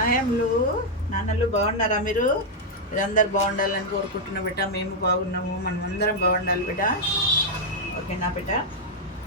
ఆయమ్లు నాన్నలు బాగున్నారా? మీరు అందరు బాగుండాలని కోరుకుంటున్నా బిడ్డ. మేము బాగున్నాము, మనం అందరం బాగుండాలి బిడ్డ. ఓకేనా బిడ్డ?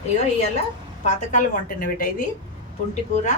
ఇగో ఇవాళ పాతకాలం వంటిన బిడ్డ. ఇది పుంటి కూర,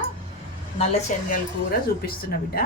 నల్ల శనగల కూర చూపిస్తున్నా బిడ్డ.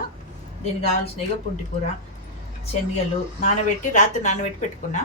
దీనికి కావాల్సిన ఇగో పుంటి కూర, శనగలు నానబెట్టి రాత్రి నానబెట్టి పెట్టుకున్నా,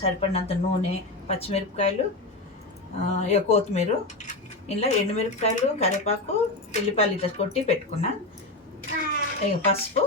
సరిపడినంత నూనె, పచ్చిమిరపకాయలు, ఇక కొత్తిమీర, ఇంట్లో ఎండుమిరపకాయలు, కరివేపాకు, ఉల్లిపాయలు ఇట్లా కొట్టి పెట్టుకున్నా, ఇక పసుపు,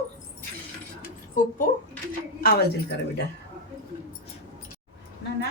ఉప్పు, ఆవాల జీలకర్ర బిడ్డ. నాన్న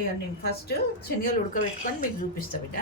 ఇక నేను ఫస్ట్ శనగలు ఉడకబెట్టుకొని మీకు చూపిస్తా బిడ్డ.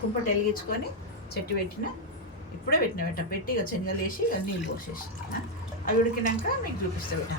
కుంపటి వెలిగించుకొని చెట్టు పెట్టిన, ఇప్పుడే పెట్టిన బిడ్డ. పెట్టి ఇక శనగలు వేసి ఇక నీళ్ళు పోసేసి అవి ఉడికినాక మీకు చూపిస్తా బిడ్డ.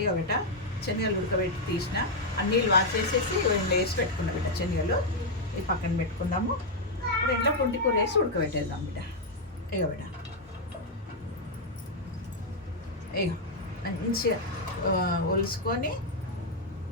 ఇక బిడ్డ శనగలు ఉడకబెట్టి తీసిన ఆ నీళ్ళు వాసేసేసి ఇంట్లో వేసి పెట్టుకున్నా బిడ్డ. శనగలు ఇది పక్కన పెట్టుకుందాము. ఇప్పుడు ఇంట్లో పుంటి కూర వేసి ఉడకబెట్టేద్దాం బిడ్డ. ఇక బిడ్డ ఇక మంచిగా ఒలుసుకొని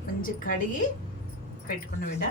మంచిగా కడిగి పెట్టుకున్న బిడ్డ.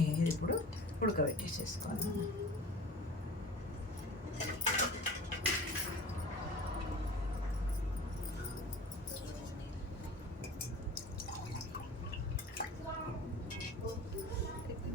ఇది ఇప్పుడు ఉడకబెట్టేసేసుకోవాలి.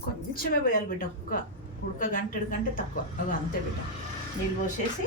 కొంచెమే పోయాలి బిడ్డ, ఒక్క గంటెడు కంటే తక్కువ. ఒక అంతే బిడ్డ. నీళ్ళు పోసేసి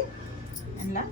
ఇలా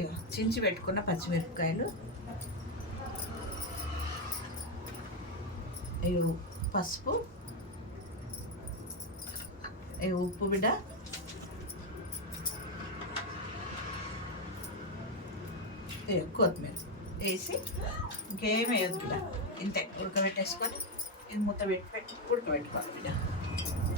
ఇక చించి పెట్టుకున్న పచ్చిమిరపకాయలు, ఇక పసుపు, ఇక ఉప్పు బిడ్డ, ఇక కొత్తిమీర వేసి ఇంకేం వేయద్దు బిడ్డ. ఇంతే ఉడకబెట్టేసుకొని ఇది మూత పెట్టి ఉడకబెట్టుకోవాలి బిడ్డ.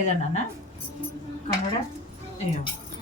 ఏదన్నా కన్నడ ఇక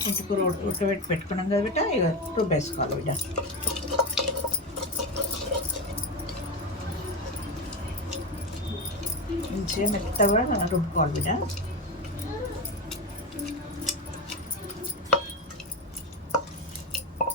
ఇంటికూర ఉడకబెట్టి పెట్టుకున్నాం కదా బిడ్డ. ఇక రుబ్బేసుకోవాలి బిడ్డ. మంచిగా మెత్తగా రుబ్బుకోవాలి బిడ్డ.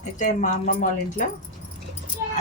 అయితే మా అమ్మమ్మ వాళ్ళ ఇంట్లో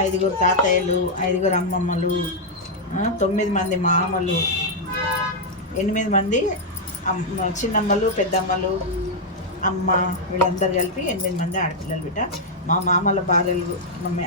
5 తాతయ్యలు, 5 అమ్మమ్మలు, 9 మంది మామలు, 8 మంది చిన్నమ్మలు, పెద్దమ్మలు, అమ్మ, వీళ్ళందరూ కలిపి 8 మంది ఆడపిల్లలు బిడ్డ. మా మామల భార్యలు,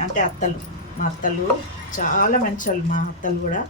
అంటే అత్తలు, మా అత్తలు చాలా మంచి వాళ్ళు. మా అత్తలు కూడా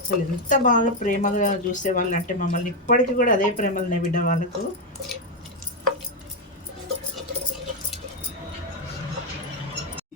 అసలు ఎంత బాగా ప్రేమగా చూసేవాళ్ళు అంటే మమ్మల్ని. ఇప్పటికీ కూడా అదే ప్రేమలునే బిడ్డ వాళ్ళకు.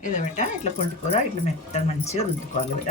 ఇదే బిడ్డ ఇట్లా పుంటి కూర ఇట్లా మెత్తగా మంచిగా రుద్దుకోవాలి బిడ్డ.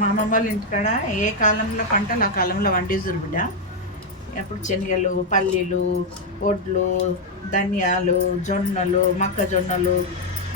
మా అమ్మమ్మ వాళ్ళ ఇంటికాడ ఏ కాలంలో పంటలు ఆ కాలంలో వండిజురు బిడ్డ. అప్పుడు శనగలు, పల్లీలు, ఒడ్లు, ధనియాలు, జొన్నలు, మొక్కజొన్నలు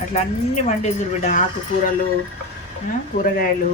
అట్లా అన్నీ వండిజురు బిడ్డ. ఆకుకూరలు, కూరగాయలు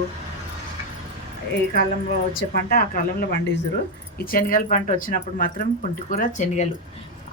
ఏ కాలంలో వచ్చే పంట ఆ కాలంలో వండిజురు. ఈ శనగల పంట వచ్చినప్పుడు మాత్రం పుంటికూర, శనగలు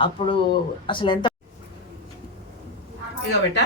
అప్పుడు అసలు ఎంత. ఇక బిడ్డ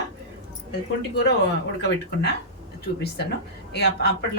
పుంటికూర ఉడకబెట్టుకున్నా చూపిస్తాను. ఇక అప్పటి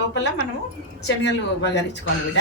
లోపల మనము శనగలు బగారించుకోవాలి బిడ్డ.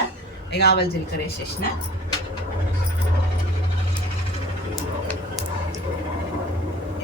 ఇక ఆవాల జీలకర్ర వేసేసిన,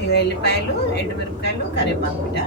ఇక ఎల్లిపాయలు, ఎండుమిరపకాయలు, కరివేపాకు బిడ్డ.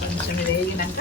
కొంచెం ఇది వేగినాక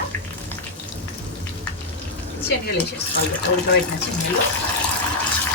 శనగలు వేసేసుకోవాలి. ఉడకబెట్టిన శనగలు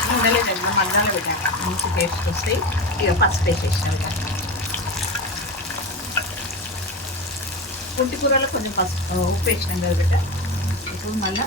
నూనెలో మగ్గాలు పెట్టాక మంచి టేస్ట్ వస్తాయి. ఇక పసుపు వేసేసిన పుంటి కూరలో కొంచెం పసుపు, ఉప్పు వేసినాం కదా బిడ్డ. ఇప్పుడు మళ్ళీ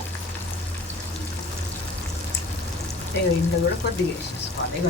ఇందులో కూడా కొద్దిగా వేసేసుకోవాలి. ఇక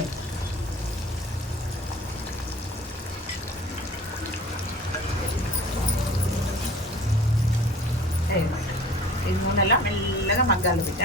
ఈ నూనెలో మెల్లగా మగ్గాలి బిడ్డ.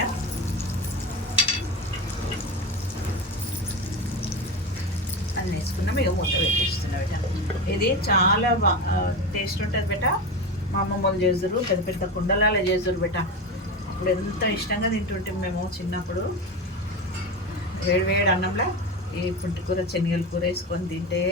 అన్నీ వేసుకున్నాం. ఇక మూత పెట్టేస్తున్నా బిడ్డ. ఇది చాలా టేస్ట్ ఉంటుంది బిడ్డ. మా అమ్మమ్మ వాళ్ళు చేస్తారు, పెద్ద పెద్ద కుండలాల చేస్తారు బిడ్డ. అప్పుడు ఎంత ఇష్టంగా తింటుంటాం మేము చిన్నప్పుడు. వేడి వేడి అన్నంలో ఈ పుంటికూర శనగల కూర వేసుకొని తింటే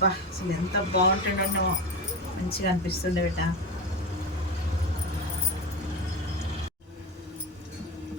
బా అసలు ఎంత బాగుంటుండో మంచిగా అనిపిస్తుండే బిడ్డ.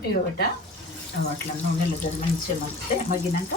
ఇక బిడ్డ అట్లా నూనెలో జర మంచిగా మగ్గినాక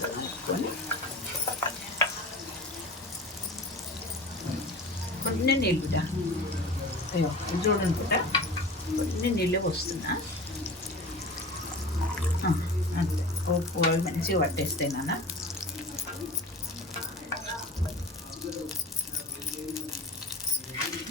కలుపుకొని కొన్ని నీళ్ళు బిడ్డ. అయ్యో చూడండి బిడ్డ, కొన్ని నీళ్ళు వస్తున్నా అంతే. ఉప్పు మంచిగా పట్టేస్తాయి నాన్న.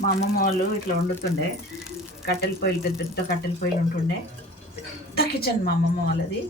మా అమ్మమ్మ వాళ్ళు ఇట్లా వండుతుండే, కట్టెల పొయ్యిలు పెద్ద పెద్ద కట్టెల పొయ్యిలు ఉంటుండే. పెద్ద కిచెన్ మా అమ్మమ్మ వాళ్ళది,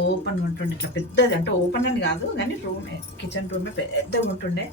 ఓపెన్గా ఉంటుండే. ఇట్లా పెద్దది అంటే ఓపెన్ అని కాదు కానీ రూమే, కిచెన్ రూమే పెద్దగా ఉంటుండే.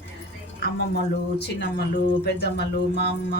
అమ్మమ్మలు, చిన్నమ్మలు, పెద్దమ్మలు, మా అమ్మ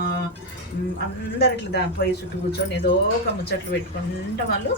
అందరు ఇట్లా పొయ్యి చుట్టూ కూర్చొని ఏదో ఒక ముచ్చట్లు పెట్టుకుంటూ వాళ్ళు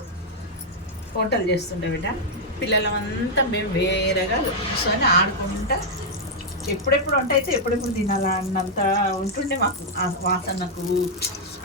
వంటలు చేస్తుండే బిడ్డ. పిల్లలమంతా మేము వేరేగా కూర్చొని ఆడుకుంటా ఎప్పుడెప్పుడు వంట అయితే ఎప్పుడెప్పుడు తినాలా అన్నంత ఉంటుండే మాకు. ఆ వాసనకు,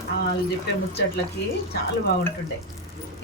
వాళ్ళు చెప్పే ముచ్చట్లకి చాలా బాగుంటుండే.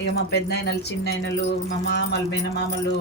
ఇక మా పెద్దనాయనలు, చిన్నాయనలు, మా మామలు, మేనమామలు,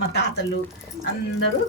మా తాతలు అందరూ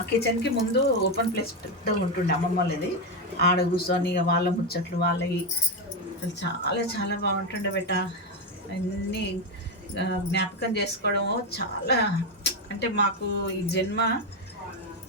ఆ కిచెన్కి ముందు ఓపెన్ ప్లేస్ పెద్దగా ఉంటుండే అమ్మమ్మలది. ఆడ కూర్చొని ఇక వాళ్ళ ముచ్చట్లు వాళ్ళవి చాలా చాలా బాగుంటుండే బిడ్డ. అన్నీ జ్ఞాపకం చేసుకోవడం చాలా, అంటే మాకు ఈ జన్మ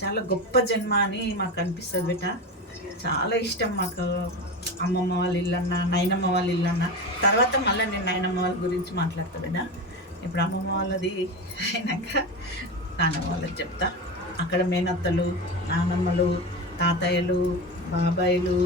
చాలా గొప్ప జన్మ అని మాకు అనిపిస్తుంది బిడ్డ. చాలా ఇష్టం మాకు అమ్మమ్మ వాళ్ళ ఇల్లన్నా, నాయనమ్మ వాళ్ళ ఇల్లన్నా. తర్వాత మళ్ళీ నేను నాయనమ్మ వాళ్ళ గురించి మాట్లాడతా బిడ్డ. ఇప్పుడు అమ్మమ్మ వాళ్ళది అయినాక నాన్నమ్మ వాళ్ళది చెప్తా. అక్కడ మేనత్తలు, నానమ్మలు, తాతయ్యలు, బాబాయిలు,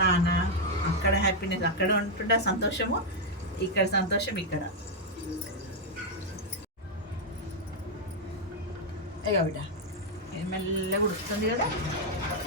నాన్న, అక్కడ హ్యాపీనెస్ అక్కడ ఉంటుండే సంతోషము, ఇక్కడ సంతోషం ఇక్కడ. అయ్యో బిడ్డ మెల్లగా ఉడుకుతుంది కదా,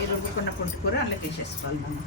ఈ రుబ్బుకున్న పుంటికూర అందులో తీసేసుకోవాలి మనం.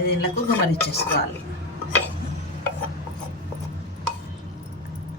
ఇది ఇళ్ళకు గుమరిచ్చేసుకోవాలి.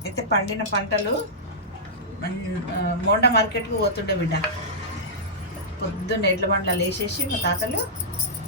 అయితే పండిన పంటలు మోండా మార్కెట్కి పోతుండే బిడ్డ. పొద్దున్న ఎడ్ల బండ్లలో వేసేసి మా తాతలు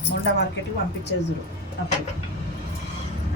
మోండా మార్కెట్కి పంపించేది చూడు. అప్పుడు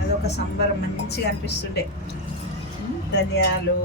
అదొక సంబరం, మంచిగా అనిపిస్తుండే. ధనియాలు,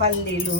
పల్లీలు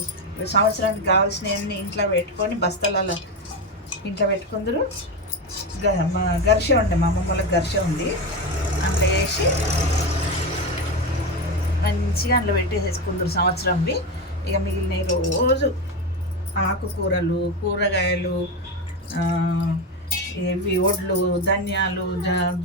సంవత్సరానికి కావాల్సినవన్నీ ఇంట్లో పెట్టుకొని బస్తాలలో ఇంట్లో పెట్టుకుందరు. గరిష ఉండే, మా అమ్మమ్మ వాళ్ళకి గరిష ఉంది, అందులో వేసి మంచిగా అందులో పెట్టేసేసుకుందరు సంవత్సరంవి. ఇక మిగిలిన రోజు ఆకుకూరలు, కూరగాయలు, ఇవి ఒడ్లు, ధనియాలు,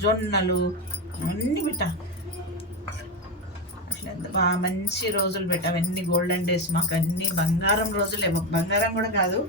జొన్నలు అన్నీ బిట్ట. అట్లా బాగా మంచి రోజులు బిట్ట. అవన్నీ గోల్డెన్ డేస్ మాకు, అన్నీ బంగారం రోజులే. బంగారం కూడా కాదు,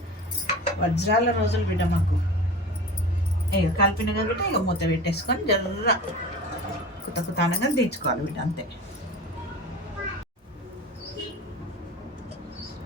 వజ్రాల రోజులు బిడ్డ మాకు. ఇక కలిపిన కాబట్టి ఇక మూత పెట్టేసుకొని జర్ర కుతానంగా దించుకోవాలి బిడ్డ, అంతే.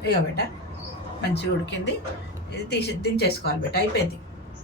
ఇక బిడ్డ మంచిగా ఉడికింది, ఇది దించేసుకోవాలి బిడ్డ. అయిపోయింది,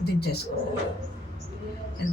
దించేసుకోవాలి.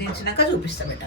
దించినాక చూపిస్తా బిడ్డ.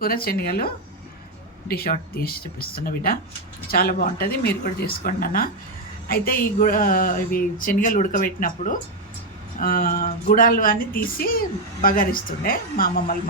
కూర శనగలు డిష్ అవుట్ తీసి చూపిస్తున్నా బిడ్డ. చాలా బాగుంటుంది, మీరు కూడా చేసుకోండి నాన్న. అయితే ఇవి శనగలు ఉడకబెట్టినప్పుడు గుడాలు అని తీసి బగారిస్తుండే మా అమ్మమ్మలు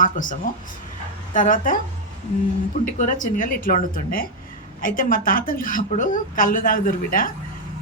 మాకోసము. తర్వాత పుంటికూర శనగలు ఇట్లా వండుతుండే. అయితే మా తాతలు అప్పుడు కళ్ళు తాగుదురు బిడ్డ.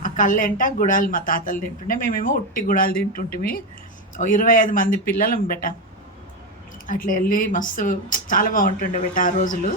ఆ కళ్ళు ఎంట గుడాలు మా తాతలు తింటుండే, మేమేమో ఉట్టి గుడాలు తింటుంటిమి. 25 మంది పిల్లలు బిడ్డ. అట్లా వెళ్ళి మస్తు చాలా బాగుంటుండే బిడ్డ ఆ రోజులు.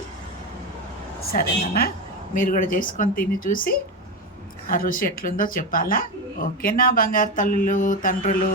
సరేనా, మీరు కూడా చేసుకొని తిని చూసి ఆ రుచి ఎట్లుందో చెప్పాలా. ఓకేనా బంగారు తల్లులు, తండ్రులు?